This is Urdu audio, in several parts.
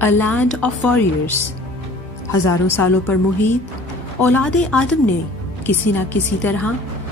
A land of warriors. ہزاروں سالوں پر محیط اولاد آدم نے کسی نہ کسی طرح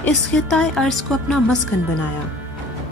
اس خطۂ ارض کو اپنا مسکن بنایا.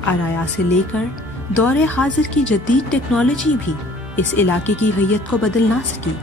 آرایا سے لے کر دور حاضر کی جدید ٹیکنالوجی بھی اس علاقے کی ہویت کو بدل نہ سکی.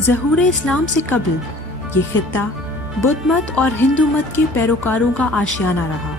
ظہور اسلام سے قبل یہ خطہ بدھ مت اور ہندو مت کے پیروکاروں کا آشیانہ رہا.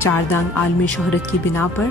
چاردانگ عالمی شہرت کی بنا پر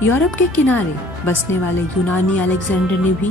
یورپ کے کنارے بسنے والے یونانی الیگزینڈر نے بھی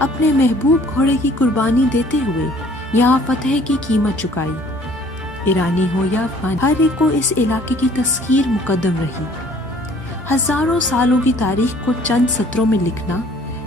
اپنے محبوب گھوڑے کی قربانی دیتے ہوئے یہاں فتح کی قیمت چکائی. ایرانی ہو یا افغان، ہر ایک کو اس علاقے کی تذکیر مقدم رہی. ہزاروں سالوں کی تاریخ کو چند سطروں میں لکھنا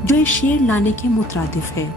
جو اس شعر لانے کے مترادف ہے.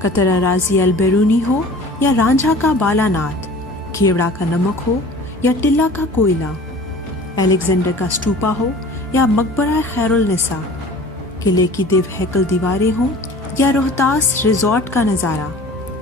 قطر اراضی البیرونی ہو یا رانجھا کا بالانات، کھیوڑا کا نمک ہو یا ٹلہ کا کوئلہ، الیگزینڈر کا اسٹوپا ہو یا مقبرہ خیر النساء، قلعے کی دیو ہیکل دیواریں ہوں یا روہتاس ریزورٹ کا نظارہ،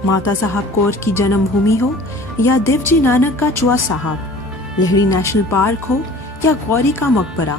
ماتا صاحب کور کی جنم بھومی ہو یا دیو جی نانک کا چوا صاحب، لہری نیشنل پارک ہو یا غوری کا مقبرہ،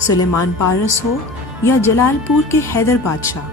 سلیمان پارس ہو یا جلال پور کے حیدر بادشاہ،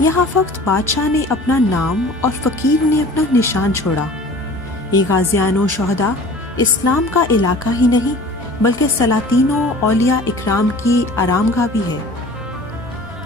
یہاں فقط بادشاہ نے اپنا نام اور فقیر نے اپنا نشان چھوڑا. یہ غازیان و شہداء اسلام کا علاقہ ہی نہیں بلکہ سلاطین و اولیاء اکرام کی آرام گاہ بھی ہے.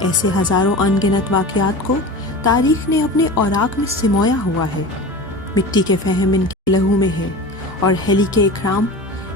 ایسے ہزاروں ان گنت واقعات کو تاریخ نے اپنے اوراق میں سمویا ہوا ہے. مٹی کے فہم ان کے لہو میں ہے اور ہیلی کے اکرام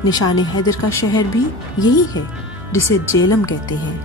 نشان حیدر کا شہر بھی یہی ہے جسے جیلم کہتے ہیں.